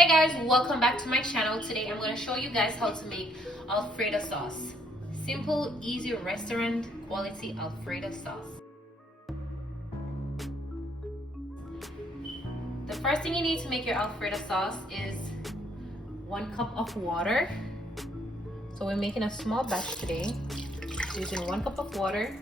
Hey guys, welcome back to my channel. Today I'm going to show you guys how to make Alfredo sauce. Simple, easy, restaurant quality Alfredo sauce. The first thing you need to make your Alfredo sauce is 1 cup of water. So we're making a small batch today, using 1 cup of water,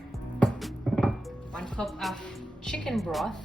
1 cup of chicken broth,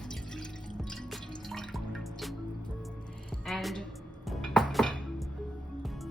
and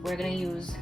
we're gonna use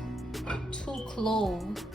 2 cloves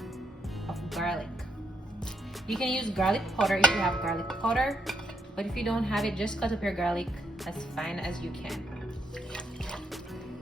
of garlic. You can use garlic powder if you have garlic powder, but if you don't have it, just cut up your garlic as fine as you can.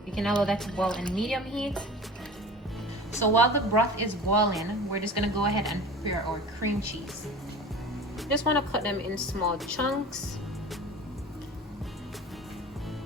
You can allow that to boil in medium heat. So while the broth is boiling, we're just gonna go ahead and prepare our cream cheese. Just want to cut them in small chunks.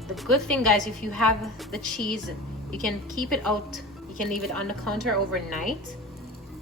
The good thing, guys, if you have the cheese, you can keep it out. You can leave it on the counter overnight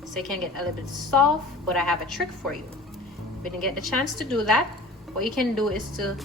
so it can get a little bit soft. But I have a trick for you. If you didn't get the chance to do that, what you can do is to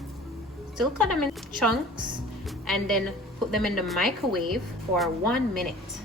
still cut them in chunks and then put them in the microwave for 1 minute,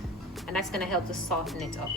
and that's going to help to soften it up.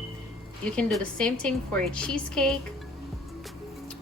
You can do the same thing for your cheesecake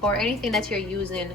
or anything that you're using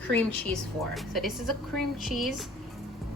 cream cheese for. So this is a cream cheese.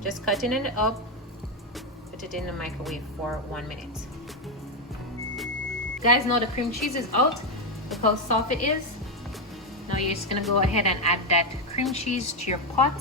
Just cutting it up, put it in the microwave for 1 minute. Guys, now the cream cheese is out. Look how soft it is. Now you're just gonna go ahead and add that cream cheese to your pot.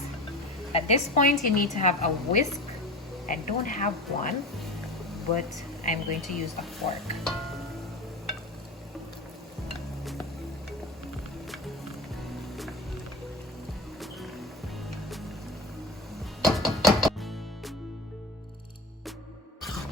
At this point, you need to have a whisk. I don't have one, but I'm going to use a fork.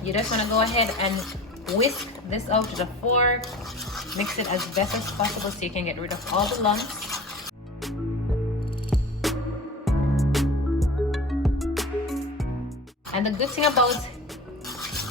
You just want to go ahead and whisk this out with a fork. Mix it as best as possible so you can get rid of all the lumps. And the good thing about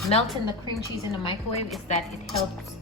melting the cream cheese in the microwave is that it helps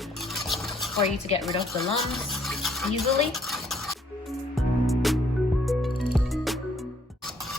for you to get rid of the lumps easily.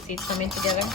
See, it's coming together.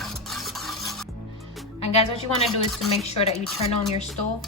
And guys, what you want to do is to make sure that you turn on your stove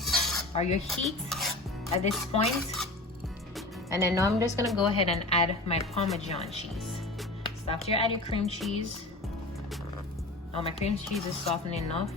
or your heat at this point. And then now I'm just going to go ahead and add my Parmesan cheese. So after you add your cream cheese, now my cream cheese is softened enough.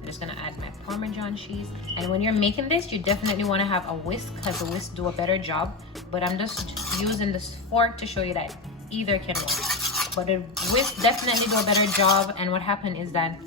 I'm just going to add my Parmesan cheese. And when you're making this, you definitely want to have a whisk, because the whisk do a better job. But I'm just using this fork to show you that either can work. But the whisk definitely do a better job. And what happened is that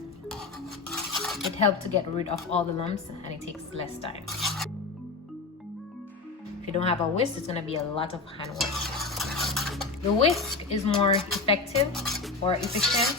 it helps to get rid of all the lumps and it takes less time. If you don't have a whisk, it's going to be a lot of hand work. The whisk is more effective or efficient.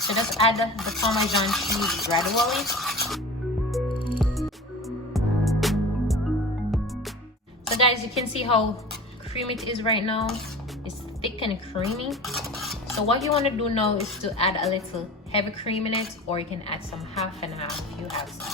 So just add the Parmesan cheese gradually. So guys, you can see how creamy it is right now. It's thick and creamy. So what you want to do now is to add a little heavy cream in it, or you can add some half and half if you have some.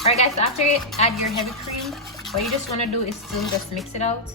Alright guys, so after you add your heavy cream, what you just want to do is to just mix it out.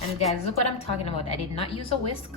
And guys, look what I'm talking about. I did not use a whisk,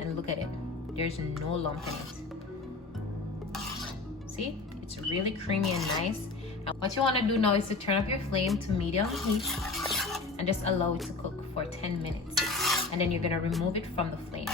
and look at it. There's no lump in it. See? It's really creamy and nice. And what you want to do now is to turn up your flame to medium heat and just allow it to cook for 10 minutes. And then you're going to remove it from the flame.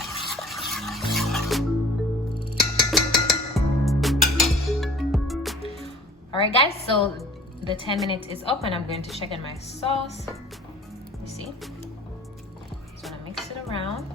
Alright guys, so the 10 minutes is up and I'm going to check in my sauce. You see? Mix it around.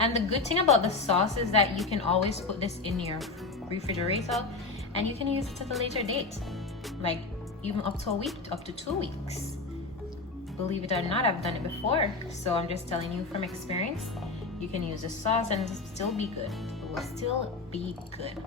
And the good thing about the sauce is that you can always put this in your refrigerator and you can use it at a later date, like even up to a week, up to 2 weeks. Believe it or not, I've done it before, so I'm just telling you from experience. You can use the sauce and it'll still be good. It will still be good.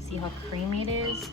See how creamy it is?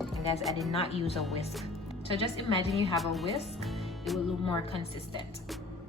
And guys, I did not use a whisk. So just imagine you have a whisk, it will look more consistent.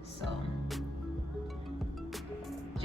So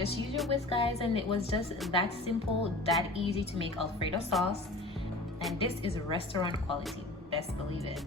Just use your whisk, guys, and it was just that simple, that easy to make Alfredo sauce. And this is restaurant quality, best believe it.